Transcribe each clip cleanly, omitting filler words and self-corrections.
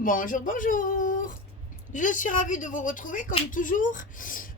Bonjour, bonjour. Je suis ravie de vous retrouver comme toujours.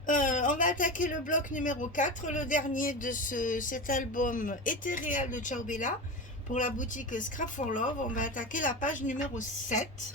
On va attaquer le bloc numéro 4, le dernier de cet album Ethereal de Ciao Bella pour la boutique Scrap for Love. On va attaquer la page numéro 7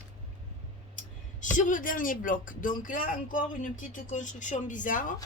sur le dernier bloc. Donc là encore une petite construction bizarre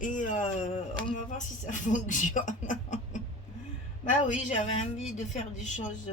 et on va voir si ça fonctionne. Bah oui, j'avais envie de faire des choses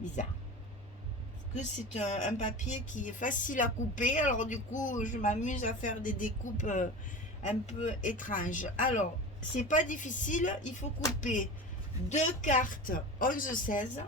bizarres. C'est un papier qui est facile à couper, alors du coup je m'amuse à faire des découpes un peu étranges. Alors c'est pas difficile, il faut couper deux cartes 11-16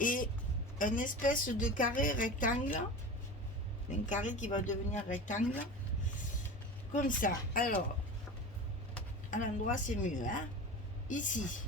et une espèce de carré rectangle, un carré qui va devenir rectangle comme ça. Alors à l'endroit c'est mieux, hein. Ici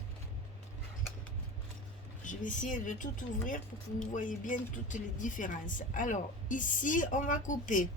je vais essayer de tout ouvrir pour que vous voyez bien toutes les différences. Alors, ici, on va couper.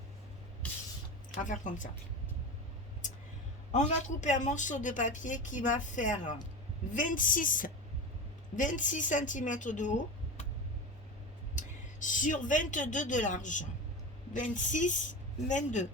On va faire comme ça. On va couper un morceau de papier qui va faire 26 cm de haut sur 22 de large. 26, 22.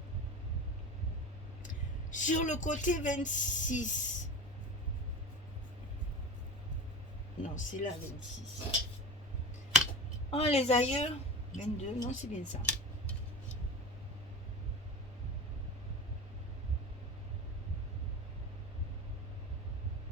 Sur le côté 26. Non, c'est là 26. Oh, les aïeux. 22, non, c'est bien ça.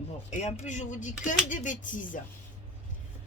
Bon, et en plus, je vous dis que des bêtises.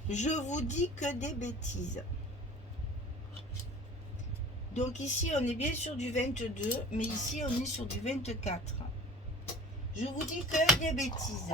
Je vous dis que des bêtises. Donc ici, on est bien sur du 22, mais ici, on est sur du 24. Je vous dis que des bêtises.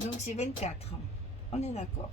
Donc c'est 24. On est d'accord.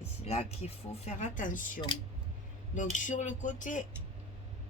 Et c'est là qu'il faut faire attention. Donc sur le côté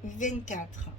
24,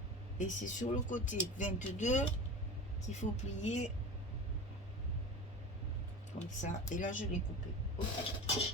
et c'est sur le côté 22 qu'il faut plier comme ça. Et là, je l'ai coupé. Okay.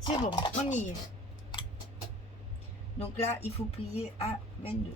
C'est bon, on y est. Donc là, il faut plier à 22.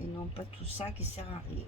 Et non pas tout ça qui sert à rien.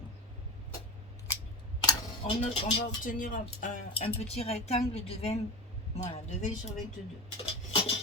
On va obtenir un petit rectangle de 20, voilà, de 20 sur 22.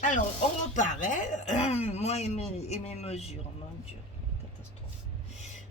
Alors, on repart, hein. Moi et mes mesures, mon Dieu, catastrophe.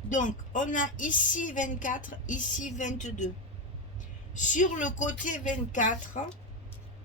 Donc, on a ici 24, ici 22. Sur le côté 24,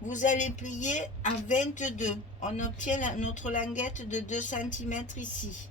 vous allez plier à 22. On obtient notre languette de 2 cm ici.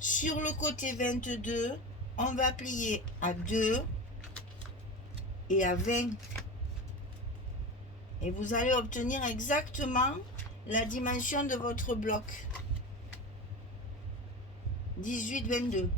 Sur le côté 22, on va plier à 2 et à 20. Et vous allez obtenir exactement la dimension de votre bloc. 18, 22.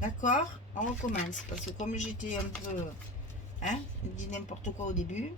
D'accord? On recommence. Parce que comme j'étais un peu... Hein, dit n'importe quoi au début.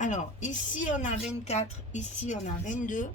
Alors, ici on a 24, ici on a 22.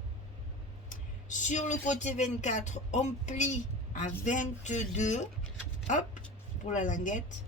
Sur le côté 24, on plie à 22. Hop, pour la languette.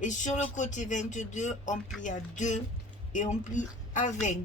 Et sur le côté 22, on plie à 2 et on plie à 20.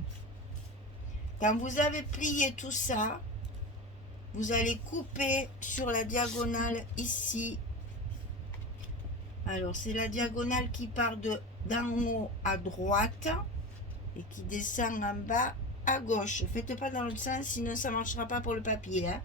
Quand vous avez plié tout ça, vous allez couper sur la diagonale ici. Alors, c'est la diagonale qui part d'en haut à droite et qui descend en bas à gauche. Faites pas dans l'autre sens, sinon ça ne marchera pas pour le papier, hein.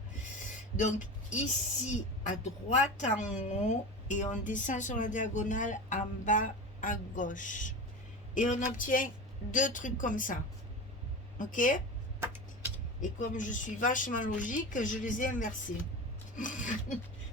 Donc, ici à droite en haut et on descend sur la diagonale en bas à gauche. Et on obtient deux trucs comme ça. Ok? Et comme je suis vachement logique, je les ai inversés.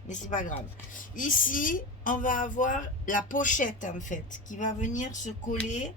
Mais c'est pas grave. Ici, on va avoir la pochette en fait, qui va venir se coller.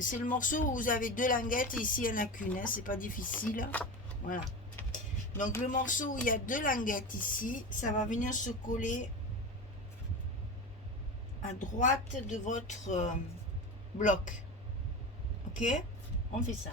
C'est le morceau où vous avez deux languettes et ici il n'y en a qu'une, hein, c'est pas difficile. Voilà. Donc le morceau où il y a deux languettes ici, ça va venir se coller à droite de votre bloc. Ok? On fait ça.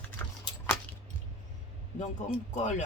Donc on colle.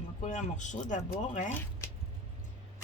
On va coller un morceau d'abord, hein.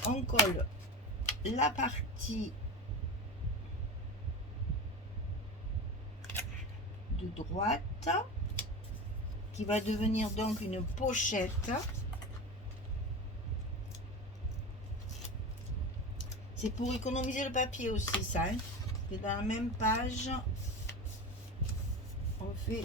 On colle la partie de droite qui va devenir donc une pochette. C'est pour économiser le papier aussi ça, hein. Et dans la même page On fait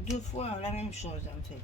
deux fois la même chose en fait.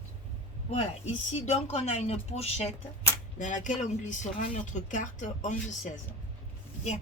Voilà, ici donc on a une pochette dans laquelle on glissera notre carte 11-16. Bien.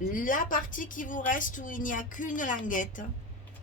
La partie qui vous reste où il n'y a qu'une languette,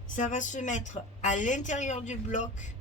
ça va se mettre à l'intérieur du bloc,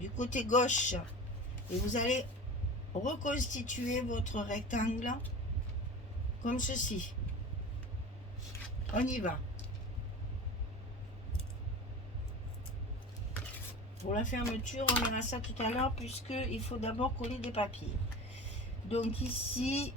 du côté gauche, et vous allez reconstituer votre rectangle comme ceci. On y va. Pour la fermeture, on verra ça tout à l'heure puisqu'il faut d'abord coller des papiers. Donc ici,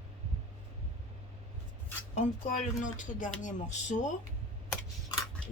on colle notre dernier morceau,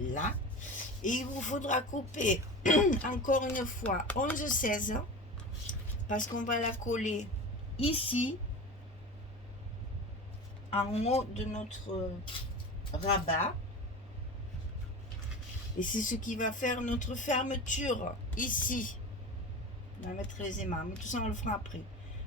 là. Et il vous faudra couper encore une fois 11-16 parce qu'on va la coller ici, en haut de notre rabat. Et c'est ce qui va faire notre fermeture ici. On va mettre les aimants, mais tout ça on le fera après.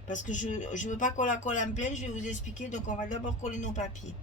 Parce que je ne veux pas qu'on la colle en pleine, je vais vous expliquer. Donc on va d'abord coller nos papiers.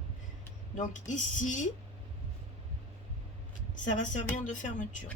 Donc ici, ça va servir de fermeture.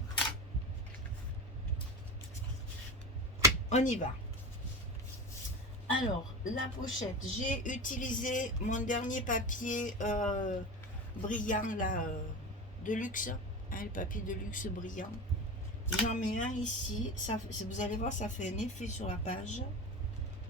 On y va. Alors, la pochette, j'ai utilisé mon dernier papier brillant là, de luxe. Hein, le papier de luxe brillant. J'en mets un ici. Ça, vous allez voir, ça fait un effet sur la page.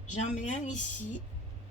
J'en mets un ici.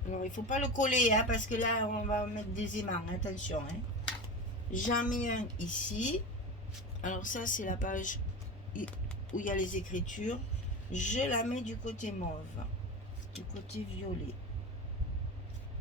Alors, il ne faut pas le coller, hein, parce que là, on va mettre des aimants. Attention. Hein. J'en mets un ici. Alors, ça, c'est la page où il y a les écritures. Je la mets du côté mauve. Du côté violet.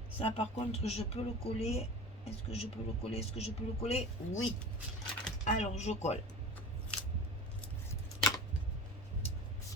Ça, par contre, je peux le coller. Est-ce que je peux le coller? Est-ce que je peux le coller? Oui. Alors, je colle.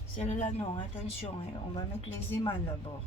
Celle-là, non, attention, hein, on va mettre les aimants d'abord.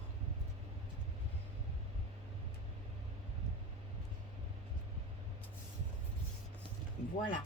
Voilà.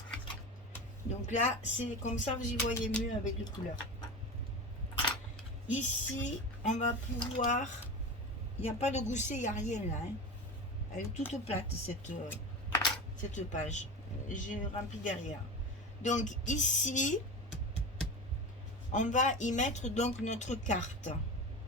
Donc là, c'est comme ça, vous y voyez mieux avec les couleurs. Ici, on va pouvoir... Il n'y a pas de gousset, il n'y a rien là. Hein. Elle est toute plate, cette page. J'ai rempli derrière. Donc ici... On va y mettre donc notre carte.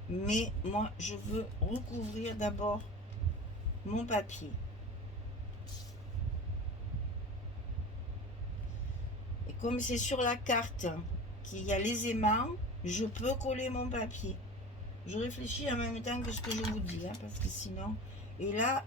Mais moi, je veux recouvrir d'abord mon papier. Et comme c'est sur la carte qu'il y a les aimants, je peux coller mon papier. Je réfléchis en même temps que ce que je vous dis, hein, parce que sinon... Et là,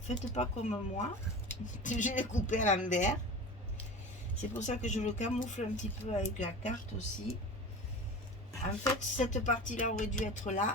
faites pas comme moi. Je l'ai coupé à l'envers. C'est pour ça que je le camoufle un petit peu avec la carte aussi. En fait, cette partie-là aurait dû être là.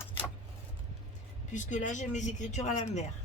Puisque là, j'ai mes écritures à l'envers.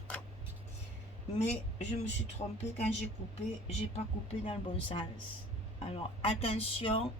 Mais je me suis trompée quand j'ai coupé. J'ai pas coupé dans le bon sens. Alors, attention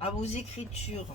à vos écritures.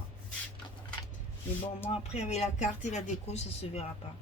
Mais bon, moi, après, avec la carte et la déco, ça se verra pas.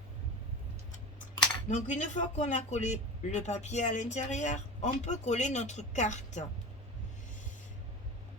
Donc, une fois qu'on a collé le papier à l'intérieur, on peut coller notre carte.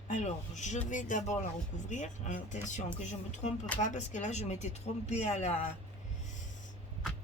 Alors, je vais d'abord la recouvrir. Attention, que je ne me trompe pas, parce que là, je m'étais trompée à la...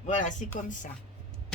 Voilà, c'est comme ça.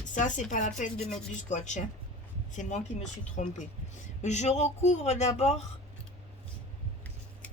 Ça, c'est pas la peine de mettre du scotch. Hein. C'est moi qui me suis trompée. Je recouvre d'abord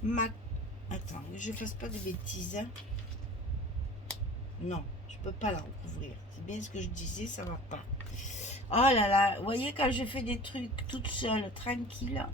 ma... Attends, je ne fasse pas de bêtises. Hein. Non, je ne peux pas la recouvrir. C'est bien ce que je disais, ça va pas. Oh là là, vous voyez, quand je fais des trucs toute seule, tranquille...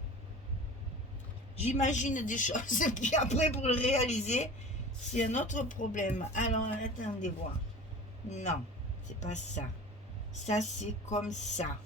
J'imagine des choses et puis après pour le réaliser, c'est un autre problème. Alors attendez voir. Non, c'est pas ça. Ça c'est comme ça.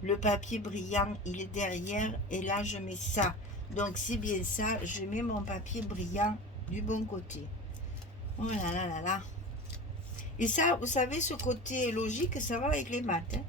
Le papier brillant, il est derrière et là je mets ça. Donc c'est bien ça, je mets mon papier brillant du bon côté. Oh là là là là. Et ça, vous savez, ce côté logique, ça va avec les maths. Hein.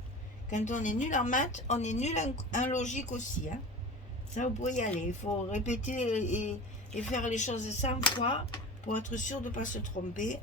Quand on est nul en maths, on est nul en logique aussi. Hein. Ça, vous pouvez y aller. Il faut répéter et faire les choses 100 fois pour être sûr de ne pas se tromper.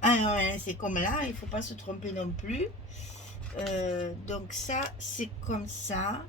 Ah non, c'est comme là, il ne faut pas se tromper non plus. Donc ça, c'est comme ça.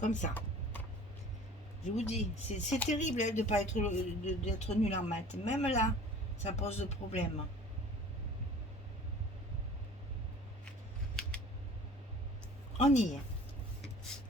Comme ça. Je vous dis, c'est terrible hein, de pas être d'être nul en maths. Même là, ça pose de problème. On y est.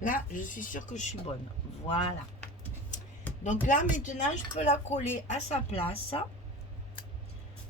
Là, je suis sûre que je suis bonne. Voilà. Donc là, maintenant, je peux la coller à sa place.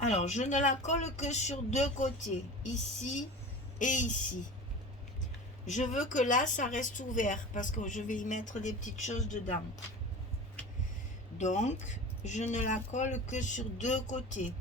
Alors, je ne la colle que sur deux côtés, ici et ici. Je veux que là, ça reste ouvert parce que je vais y mettre des petites choses dedans. Donc, je ne la colle que sur deux côtés.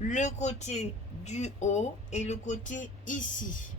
Le côté du haut et le côté ici.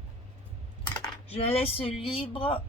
Je la laisse libre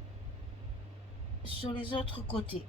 sur les autres côtés.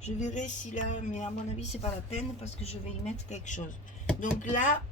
Je verrai si là, mais à mon avis, c'est pas la peine parce que je vais y mettre quelque chose. Donc là,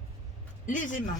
les aimants.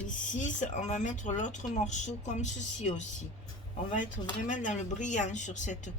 Ici, on va mettre l'autre morceau comme ceci aussi. On va être vraiment dans le brillant sur cette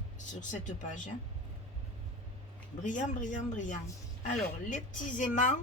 page. Hein. Brillant, brillant, brillant. Alors, les petits aimants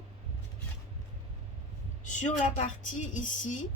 sur la partie ici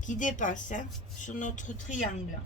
qui dépasse hein, sur notre triangle.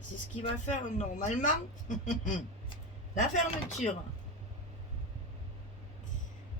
C'est ce qui va faire normalement la fermeture.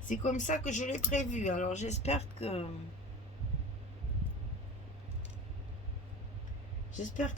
C'est comme ça que je l'ai prévu. Alors j'espère que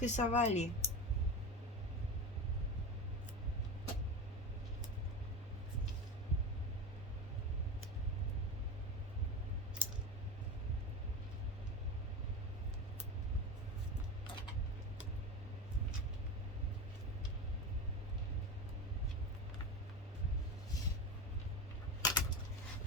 ça va aller.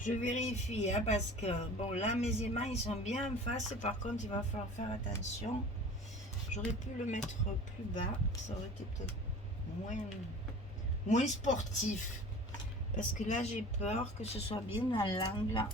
Je vérifie hein, parce que bon là mes aimants ils sont bien en face. Par contre il va falloir faire attention. J'aurais pu le mettre plus bas. Ça aurait été peut-être moins sportif. Parce que là j'ai peur que ce soit bien dans l'angle.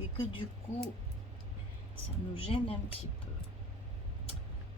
Et que du coup ça nous gêne un petit peu.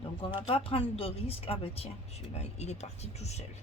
Donc on va pas prendre de risque. Ah bah tiens, celui-là il est parti tout seul.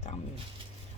Tant mieux.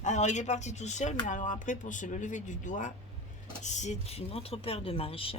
Alors il est parti tout seul, mais alors après pour se le lever du doigt, c'est une autre paire de manches.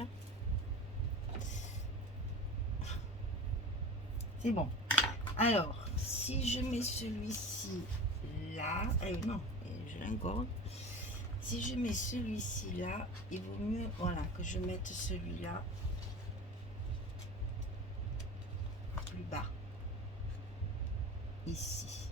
C'est bon. Alors, si je mets celui-ci là, non, je l'engorde. Si je mets celui-ci là, il vaut mieux, voilà, que je mette celui-là plus bas. Ici.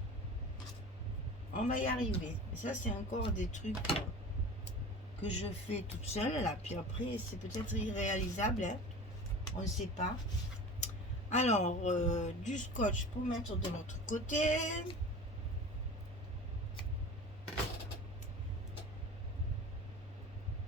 On va y arriver. Et ça, c'est encore des trucs que je fais toute seule là. Puis après, c'est peut-être irréalisable. Hein. On ne sait pas. Alors, du scotch pour mettre de l'autre côté.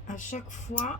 À chaque fois,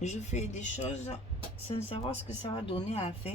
je fais des choses sans savoir ce que ça va donner à la fin.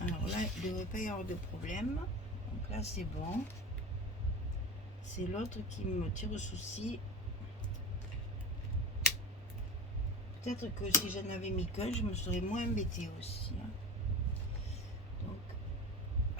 Alors là, il ne devrait pas y avoir de problème. Donc là, c'est bon. C'est l'autre qui me tire au souci. Peut-être que si j'en avais mis qu'un, je me serais moins embêtée aussi. Hein. Donc,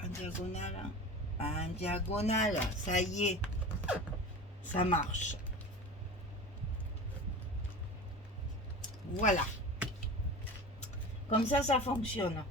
en diagonale. En diagonale, ça y est. Ça marche. Voilà. Comme ça fonctionne.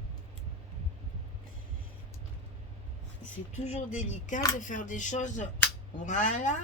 C'est toujours délicat de faire des choses. Voilà.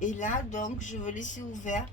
Et là, donc, je veux laisser ouvert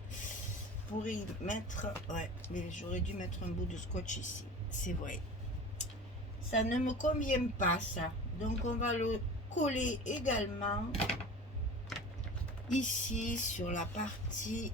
pour y mettre... Ouais, mais j'aurais dû mettre un bout de scotch ici. C'est vrai. Ça ne me convient pas, ça. Donc, on va le coller également ici sur la partie...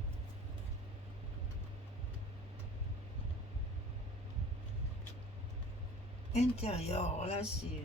intérieure. Là, c'est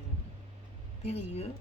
périlleux.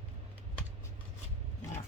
Voilà.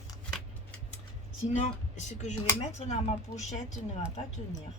Sinon, ce que je vais mettre dans ma pochette ne va pas tenir.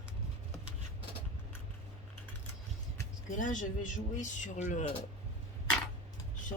Parce que là, je vais jouer sur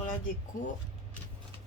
la déco.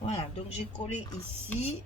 Voilà, donc j'ai collé ici,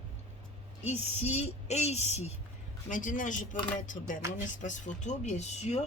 ici et ici. Maintenant, je peux mettre mon espace photo, bien sûr.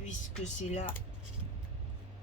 Puisque c'est là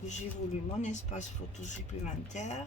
que j'ai voulu mon espace photo supplémentaire.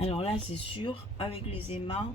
Alors là, c'est sûr, avec les aimants,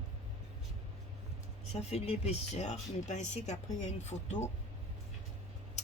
ça fait de l'épaisseur, mais pensez qu'après, il y a une photo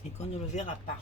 et qu'on ne le verra pas.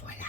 Voilà.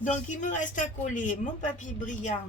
Donc, il me reste à coller mon papier brillant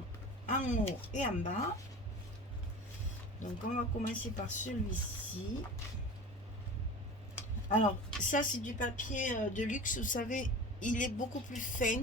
en haut et en bas. Donc, on va commencer par celui-ci. Alors, ça, c'est du papier de luxe. Vous savez, il est beaucoup plus fin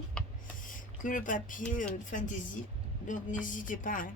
que le papier Fantasy. Donc, n'hésitez pas. Hein.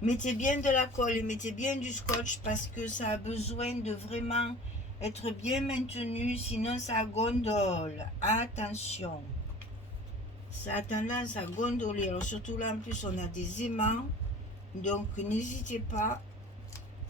Mettez bien de la colle et mettez bien du scotch parce que ça a besoin de vraiment être bien maintenu. Sinon, ça gondole. Attention. Ça a tendance à gondoler. Alors, surtout là, en plus, on a des aimants. Donc, n'hésitez pas.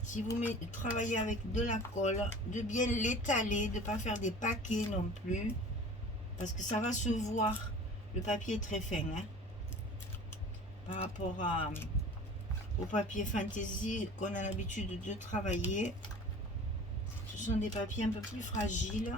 Si vous travaillez avec de la colle, de bien l'étaler, de ne pas faire des paquets non plus, parce que ça va se voir. Le papier est très fin, hein, par rapport au papier Fantasy qu'on a l'habitude de travailler. Ce sont des papiers un peu plus fragiles.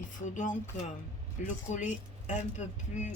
Il faut donc le coller un peu plus.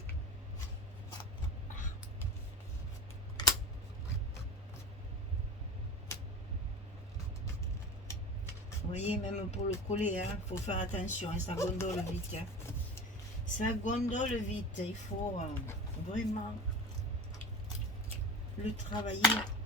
Vous voyez, même pour le coller, il faut faire attention, hein, ça gondole vite. Hein. Ça gondole vite, il faut vraiment le travailler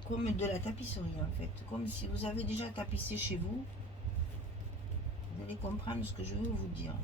comme de la tapisserie en fait. Comme si vous avez déjà tapissé chez vous. Vous allez comprendre ce que je veux vous dire.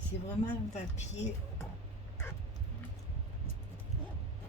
C'est vraiment un papier.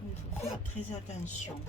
Il faut faire très attention.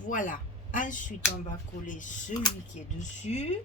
Voilà. Ensuite, on va coller celui qui est dessus.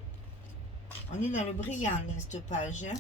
On est dans le brillant dans cette page. Hein.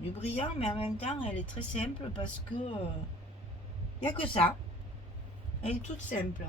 Du brillant, mais en même temps, elle est très simple parce que il n'y a que ça. Elle est toute simple.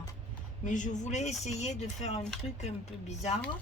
Mais je voulais essayer de faire un truc un peu bizarre.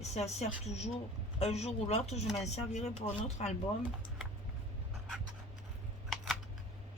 Et ça sert toujours, un jour ou l'autre, je m'en servirai pour un autre album.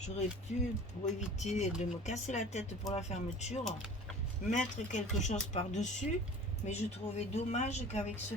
J'aurais pu, pour éviter de me casser la tête pour la fermeture, mettre quelque chose par-dessus. Mais je trouvais dommage qu'avec ce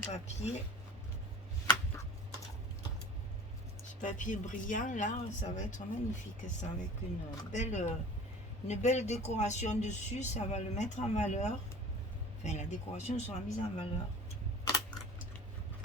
papier brillant, là, ça va être magnifique. Ça, avec une belle décoration dessus, ça va le mettre en valeur. Enfin, la décoration sera mise en valeur.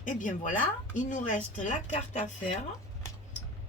Et bien voilà, il nous reste la carte à faire.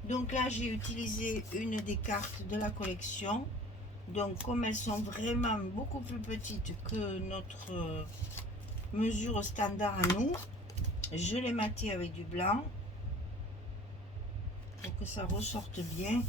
Donc là, j'ai utilisé une des cartes de la collection. Donc, comme elles sont vraiment beaucoup plus petites que notre mesure standard à nous, je les matais avec du blanc pour que ça ressorte bien.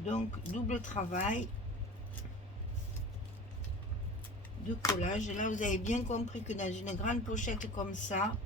Donc, double travail de collage. Et là, vous avez bien compris que dans une grande pochette comme ça,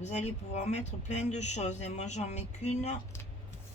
vous allez pouvoir mettre plein de choses. Et moi, j'en mets qu'une.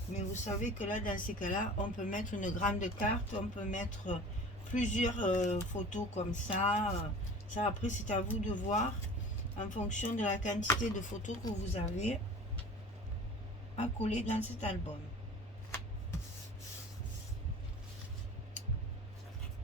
Mais vous savez que là, dans ces cas-là, on peut mettre une grande carte. On peut mettre plusieurs photos comme ça. Ça, après, c'est à vous de voir en fonction de la quantité de photos que vous avez à coller dans cet album.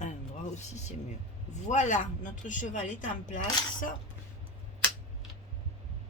À l'endroit aussi, c'est mieux. Voilà, notre cheval est en place.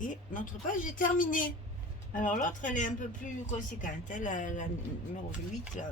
Et notre page est terminée. Alors l'autre, elle est un peu plus conséquente. Hein, la numéro 8, là.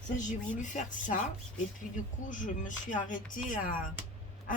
Ça, j'ai voulu faire ça. Et puis du coup, je me suis arrêtée à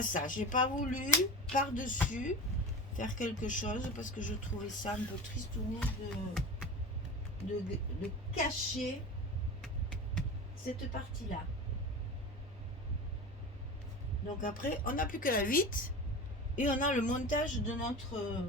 ça. J'ai pas voulu, par-dessus, faire quelque chose parce que je trouvais ça un peu tristounet de cacher cette partie-là. Donc après, on n'a plus que la 8 et on a le montage de notre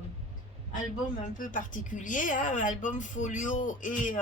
album un peu particulier, hein, album folio et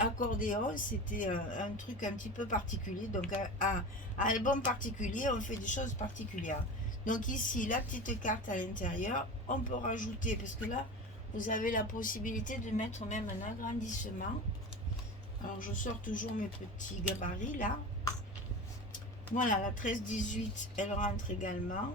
accordéon. C'était un truc un petit peu particulier. Donc à album particulier, on fait des choses particulières. Donc ici, la petite carte à l'intérieur, on peut rajouter, parce que là, vous avez la possibilité de mettre même un agrandissement. Alors je sors toujours mes petits gabarits là. Voilà, la 13-18, elle rentre également.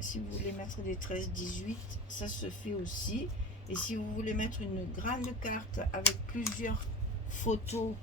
Si vous voulez mettre des 13-18, ça se fait aussi. Et si vous voulez mettre une grande carte avec plusieurs photos,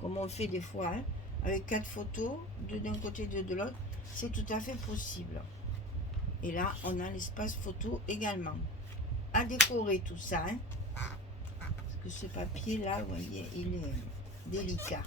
comme on fait des fois, hein, avec 4 photos, deux d'un côté, deux de l'autre. C'est tout à fait possible. Et là, on a l'espace photo également. À décorer tout ça. Hein, parce que ce papier-là, vous voyez, il est délicat.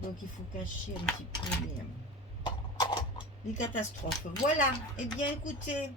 Donc, il faut cacher un petit peu les catastrophes. Voilà. Eh bien, écoutez,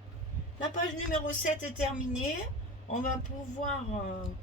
la page numéro 7 est terminée. On va pouvoir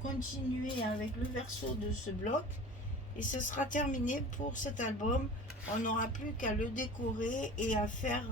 continuer avec le verso de ce bloc. Et ce sera terminé pour cet album. On n'aura plus qu'à le décorer et à faire...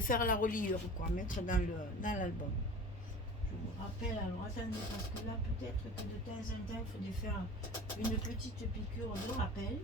faire la reliure, quoi, mettre dans l'album. Je vous rappelle, alors attendez, parce que là, peut-être que de temps en temps, il faudrait faire une petite piqûre de rappel.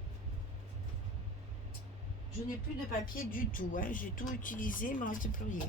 Je n'ai plus de papier du tout, hein. J'ai tout utilisé, il ne me reste plus rien.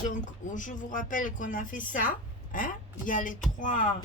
Donc, je vous rappelle qu'on a fait ça, hein. Il y a les trois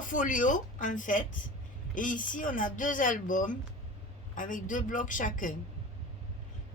folios, en fait. Et ici, on a 2 albums avec 2 blocs chacun.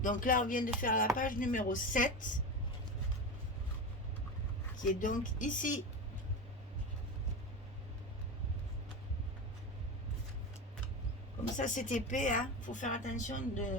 Donc là, on vient de faire la page numéro 7, qui est donc ici. Comme ça, c'est épais, hein. Il faut faire attention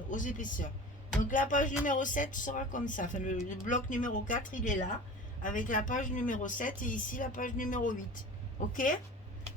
aux épaisseurs. Donc la page numéro 7 sera comme ça. Enfin, le bloc numéro 4, il est là, avec la page numéro 7 et ici la page numéro 8. Ok?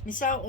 Mais ça,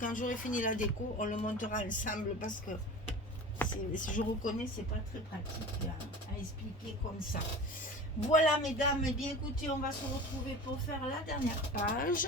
quand j'aurai fini la déco, on le montera ensemble parce que je reconnais, c'est pas très pratique à expliquer comme ça. Voilà, mesdames, eh bien écoutez, on va se retrouver pour faire la dernière page.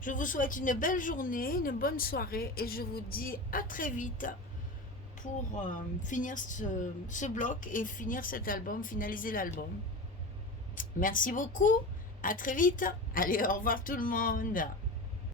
Je vous souhaite une belle journée, une bonne soirée et je vous dis à très vite pour finir ce bloc et finir cet album, finaliser l'album. Merci beaucoup, à très vite. Allez, au revoir tout le monde.